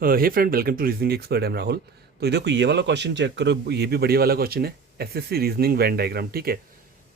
Hey friend, welcome to reasoning expert. Am Rahul. तो ये देखो, ये वाला क्वेश्चन चेक करो, ये भी बढ़िया वाला क्वेश्चन है। एसएससी रीजनिंग वेन डायग्राम, ठीक है।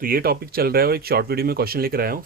तो ये टॉपिक चल रहा है और एक शॉर्ट वीडियो में क्वेश्चन लेकर आया हूँ।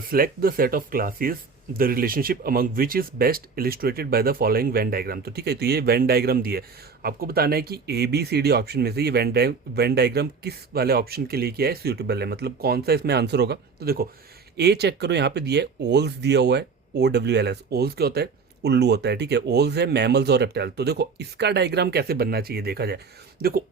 Select the set of classes the relationship among which is best illustrated by the following Venn diagram. तो ठीक है, तो ये वेन डायग्राम दी है। आपको बताना है कि A B C D option में से ये वेन डायग्राम किस वाले ऑप्शन के लिए क्या है सूटेबल है, मतलब कौन सा इसमें आंसर होगा। तो देखो, ए चेक करो, यहाँ पे दिया है ओल्स दिया हुआ है, OWLS। ओल्स क्या होता है? उल्लू होता है, ठीक है। ओल्स है मैमल्स और रेप्टाइल। तो देखो इसका डायग्राम कैसे बनना चाहिए देखा जाए। देखो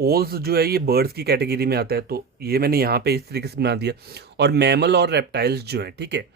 ओल्स जो है ये बर्ड्स की कैटेगरी में आता है, तो ये मैंने यहाँ पे इस तरीके से बना दिया। और मैमल और रेप्टाइल्स जो हैं, ठीक है,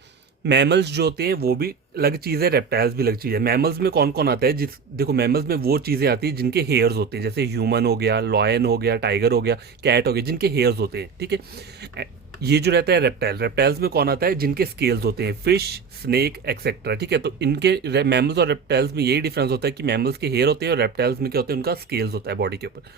मैमल्स जो होते हैं वो भी अलग चीज़ है, रेप्टाइल्स भी अलग चीज़ है। मैमल्स में कौन कौन आता है? देखो मैमल्स में वो चीज़ें आती हैं जिनके हेयर्स होते हैं, जैसे ह्यूमन हो गया, लॉयन हो गया, टाइगर हो गया, कैट हो गया, जिनके हेयर्स होते हैं, ठीक है। ये जो रहता है रेप्टाइल, रेप्टाइल्स में कौन आता है? जिनके स्केल्स होते हैं, फिश, स्नेक एक्सेट्रा, ठीक है। तो इनके मैमल्स और रेप्टाइल्स में यही डिफरेंस होता है कि मैमल्स के हेयर होते हैं और रेप्टाइल्स में क्या होते हैं? उनका स्केल्स होता है बॉडी के ऊपर।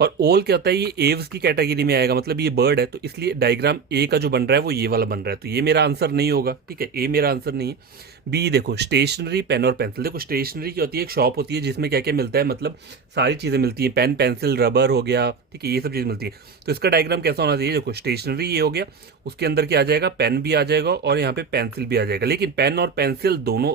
और ओल क्या होता है? ये एव्स की कैटेगरी में आएगा, मतलब ये बर्ड है, तो इसलिए डायग्राम ए का जो बन रहा है वो ये वाला बन रहा है। तो ये मेरा आंसर नहीं होगा, ठीक है, ए मेरा आंसर नहीं है। बी देखो, स्टेशनरी पेन और पेंसिल। देखो स्टेशनरी क्या होती है? एक शॉप होती है जिसमें क्या क्या मिलता है, मतलब सारी चीज़ें मिलती हैं, पेन पेंसिल रबर हो गया, ठीक है, ये सब चीज़ मिलती है। तो इसका डायग्राम कैसा होना चाहिए? देखो स्टेशनरी ये हो गया, उसके अंदर क्या आ जाएगा? पेन भी आ जाएगा और यहाँ पे पेंसिल भी आ जाएगा। लेकिन पेन और पेंसिल दोनों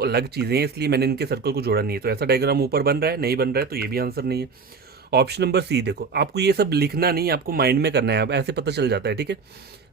अलग चीज़ें हैं, इसलिए मैंने इनके सर्कल को जोड़ा नहीं है। तो ऐसा डायग्राम ऊपर बन रहा है, नहीं बन रहा है, तो ये भी आंसर नहीं है। ऑप्शन नंबर सी देखो, आपको ये सब लिखना नहीं, आपको माइंड में करना है, अब ऐसे पता चल जाता है, ठीक है।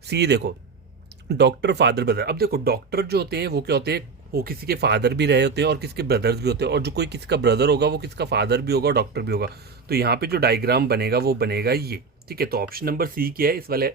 सी देखो, डॉक्टर फादर ब्रदर। अब देखो डॉक्टर जो होते हैं वो क्या होते हैं? वो किसी के फादर भी रहे होते हैं और किसी के ब्रदर्स भी होते हैं, और जो कोई किसी का ब्रदर होगा वो किसका फादर भी होगा, डॉक्टर भी होगा। तो यहाँ पे जो डायग्राम बनेगा वो बनेगा ये, ठीक है। तो ऑप्शन नंबर सी क्या है इस वाले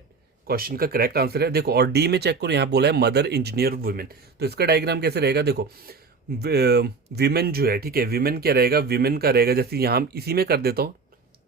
क्वेश्चन का करेक्ट आंसर है। देखो, और डी में चेक करो, यहाँ बोला है मदर, इंजीनियर, वुमेन। तो इसका डायग्राम कैसे रहेगा? देखो विमेन जो है, ठीक है, विमेन क्या रहेगा? विमेन का रहेगा, जैसे यहाँ इसी में कर देता हूँ,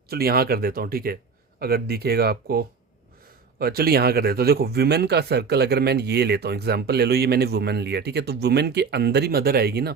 चलो यहाँ कर देता हूँ, ठीक है, अगर दिखेगा आपको। चलिए यहाँ कर देता हूँ। देखो वुमेन का सर्कल अगर मैं ये लेता हूँ, एग्जांपल ले लो, ये मैंने वुमेन लिया, ठीक है। तो वुमेन के अंदर ही मदर आएगी ना,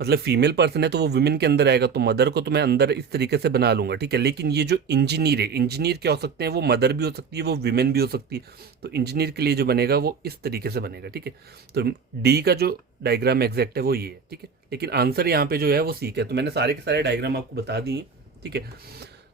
मतलब फीमेल पर्सन है तो वो वुमेन के अंदर आएगा, तो मदर को तो मैं अंदर इस तरीके से बना लूंगा, ठीक है। लेकिन ये जो इंजीनियर है, इंजीनियर क्या हो सकते हैं? वो मदर भी हो सकती है, वो वुमेन भी हो सकती है। तो इंजीनियर के लिए जो बनेगा वो इस तरीके से बनेगा, ठीक है। तो डी का जो डायग्राम एग्जैक्ट है वो ये है, ठीक है। लेकिन आंसर यहाँ पे जो है वो सी का है। तो मैंने सारे के सारे डायग्राम आपको बता दिए, ठीक है।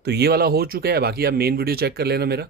तो ये वाला हो चुका है, बाकी आप मेन वीडियो चेक कर लेना मेरा।